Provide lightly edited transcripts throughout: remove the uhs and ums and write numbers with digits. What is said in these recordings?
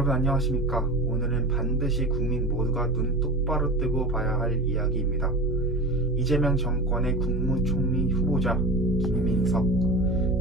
여러분 안녕하십니까? 오늘은 반드시 국민 모두가 눈 똑바로 뜨고 봐야 할 이야기입니다. 이재명 정권의 국무총리 후보자 김민석.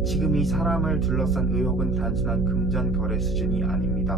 지금 이 사람을 둘러싼 의혹은 단순한 금전거래 수준이 아닙니다.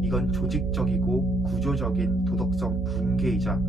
이건 조직적이고 구조적인 도덕성 붕괴이자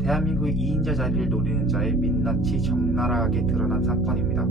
대한민국 2인자 자리를 노리는 자의 민낯이 적나라하게 드러난 사건입니다.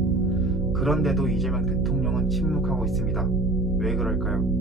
그런데도 이재명 대통령은 침묵하고 있습니다. 왜 그럴까요?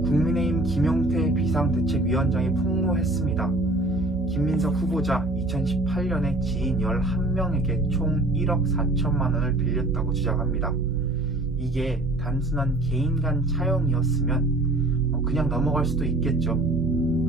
국민의힘 김용태 비상대책위원장이 폭로했습니다. 김민석 후보자 2018년에 지인 11명에게 총 1억 4천만 원을 빌렸다고 주장합니다. 이게 단순한 개인 간 차용이었으면 그냥 넘어갈 수도 있겠죠.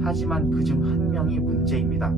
하지만 그중 한 명이 문제입니다.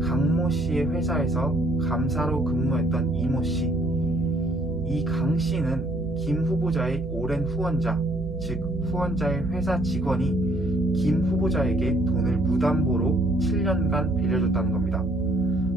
강모 씨의 회사에서 감사로 근무했던 이모 씨. 이 강 씨는 김 후보자의 오랜 후원자, 즉 후원자의 회사 직원이 김 후보자에게 돈을 무담보로 7년간 빌려줬다는 겁니다.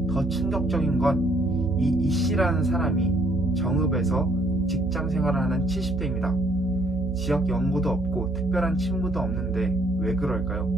더 충격적인 건 이 씨라는 사람이 정읍에서 직장 생활을 하는 70대입니다. 지역 연고도 없고 특별한 친구도 없는데 왜 그럴까요?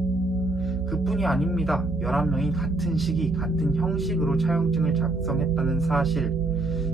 그뿐이 아닙니다. 11명이 같은 시기, 같은 형식으로 차용증을 작성했다는 사실.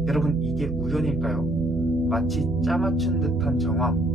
여러분, 이게 우연일까요? 마치 짜맞춘 듯한 정황.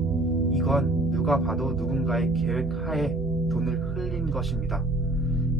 이건 누가 봐도 누군가의 계획하에 돈을 흘린 것입니다.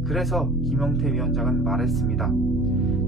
그래서 김용태 위원장은 말했습니다.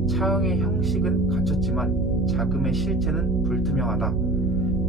차용의 형식은 갖췄지만 자금의 실체는 불투명하다.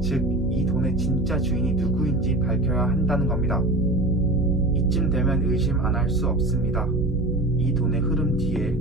즉, 이 돈의 진짜 주인이 누구인지 밝혀야 한다는 겁니다. 이쯤 되면 의심 안 할 수 없습니다. 이 돈의 흐름 뒤에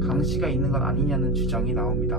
강 씨가 있는 건 아니냐는 주장이 나옵니다.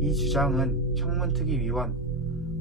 이 주장은 청문특위위원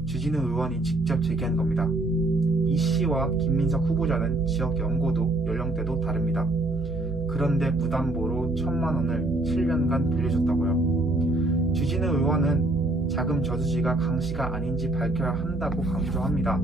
주진우 의원이 직접 제기한 겁니다. 이 씨와 김민석 후보자는 지역 연고도 연령대도 다릅니다. 그런데 무담보로 1,000만 원을 7년간 빌려줬다고요. 주진우 의원은 자금 저수지가 강 씨가 아닌지 밝혀야 한다고 강조합니다.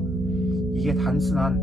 이게 단순한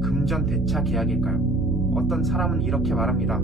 금전 대차 계약일까요? 어떤 사람은 이렇게 말합니다.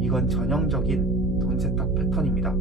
이건 전형적인 돈 세탁 패턴입니다.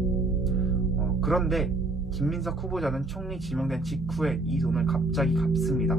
그런데 김민석 후보자는 총리 지명된 직후에 이 돈을 갑자기 갚습니다.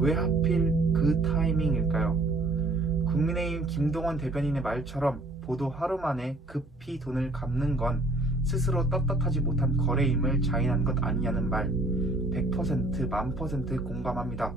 왜 하필 그 타이밍일까요? 국민의힘 김동원 대변인의 말처럼 보도 하루 만에 급히 돈을 갚는 건 스스로 떳떳하지 못한 거래임을 자인한 것 아니냐는 말 100% 1000% 공감합니다.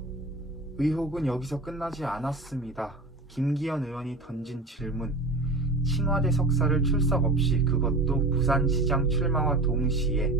의혹은 여기서 끝나지 않았습니다. 김기현 의원이 던진 질문. 칭화대 석사를 출석 없이, 그것도 부산시장 출마와 동시에.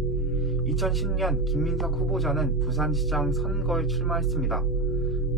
2010년 김민석 후보자는 부산시장 선거에 출마했습니다.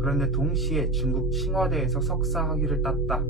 그런데 동시에 중국 칭화대에서 석사 학위를 땄다.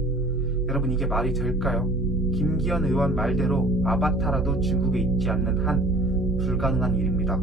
여러분, 이게 말이 될까요? 김기현 의원 말대로 아바타라도 중국에 있지 않는 한 불가능한 일입니다.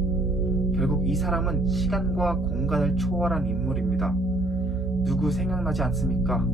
결국 이 사람은 시간과 공간을 초월한 인물입니다. 누구 생각나지 않습니까?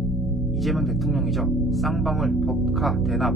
이재명 대통령이죠. 쌍방울, 법카, 대납.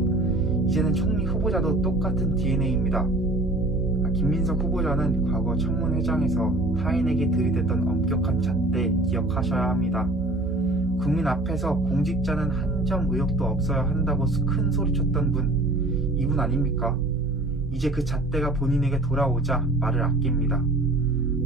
이제는 총리 후보자도 똑같은 DNA입니다. 김민석 후보자는 과거 청문회장에서 타인에게 들이댔던 엄격한 잣대 기억하셔야 합니다. 국민 앞에서 공직자는 한 점 의혹도 없어야 한다고 큰 소리쳤던 분, 이분 아닙니까? 이제 그 잣대가 본인에게 돌아오자 말을 아낍니다.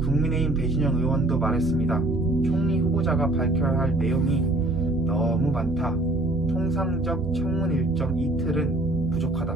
국민의힘 배진영 의원도 말했습니다. 총리 후보자가 밝혀야 할 내용이 너무 많다. 통상적 청문 일정 이틀은 부족하다.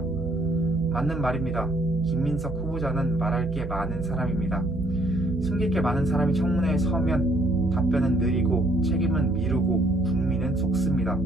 맞는 말입니다. 김민석 후보자는 말할 게 많은 사람입니다. 숨길 게 많은 사람이 청문회에 서면 답변은 느리고 책임은 미루고 국민은 속습니다.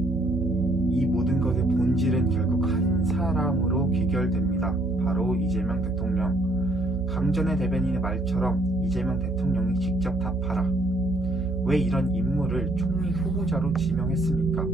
이 모든 것의 본질은 결국 한 사람으로 귀결됩니다. 바로 이재명 대통령. 강전의 대변인의 말처럼 이재명 대통령이 직접 답하라. 왜 이런 인물을 총리 후보자로 지명했습니까?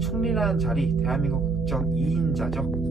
총리라는 자리, 대한민국 국정 2인자죠.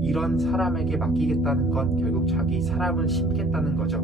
이런 사람에게 맡기겠다는 건 결국 자기 사람을 심겠다는 거죠.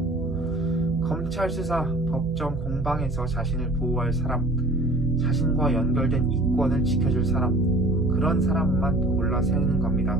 검찰 수사, 법정 공방에서 자신을 보호할 사람, 자신과 연결된 이권을 지켜줄 사람, 그런 사람만 골라 세우는 겁니다.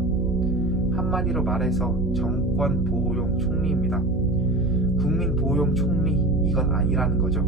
한마디로 말해서 정권 보호용 총리입니다. 국민 보호용 총리, 이건 아니라는 거죠.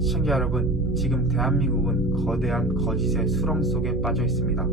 시청자 여러분, 지금 대한민국은 거대한 거짓의 수렁 속에 빠져 있습니다.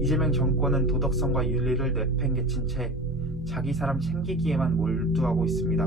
이재명 정권은 도덕성과 윤리를 내팽개친 채 자기 사람 챙기기에만 몰두하고 있습니다.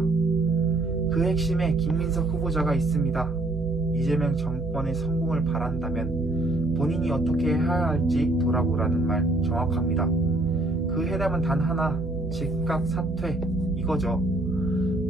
그 핵심에 김민석 후보자가 있습니다. 이재명 정권의 성공을 바란다면 본인이 어떻게 해야 할지 돌아보라는 말 정확합니다. 그 해답은 단 하나, 즉각 사퇴 이거죠.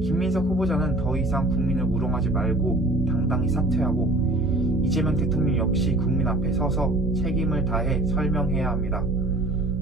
김민석 후보자는 더 이상 국민을 우롱하지 말고 당당히 사퇴하고 이재명 대통령 역시 국민 앞에 서서 책임을 다해 설명해야 합니다.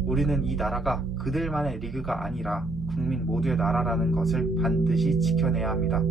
우리는 이 나라가 그들만의 리그가 아니라 국민 모두의 나라라는 것을 반드시 지켜내야 합니다.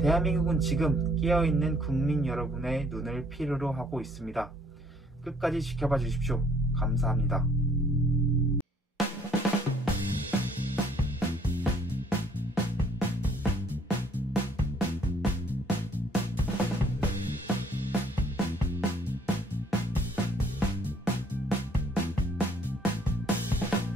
대한민국은 지금 깨어있는 국민 여러분의 눈을 필요로 하고 있습니다. 끝까지 지켜봐 주십시오. 감사합니다.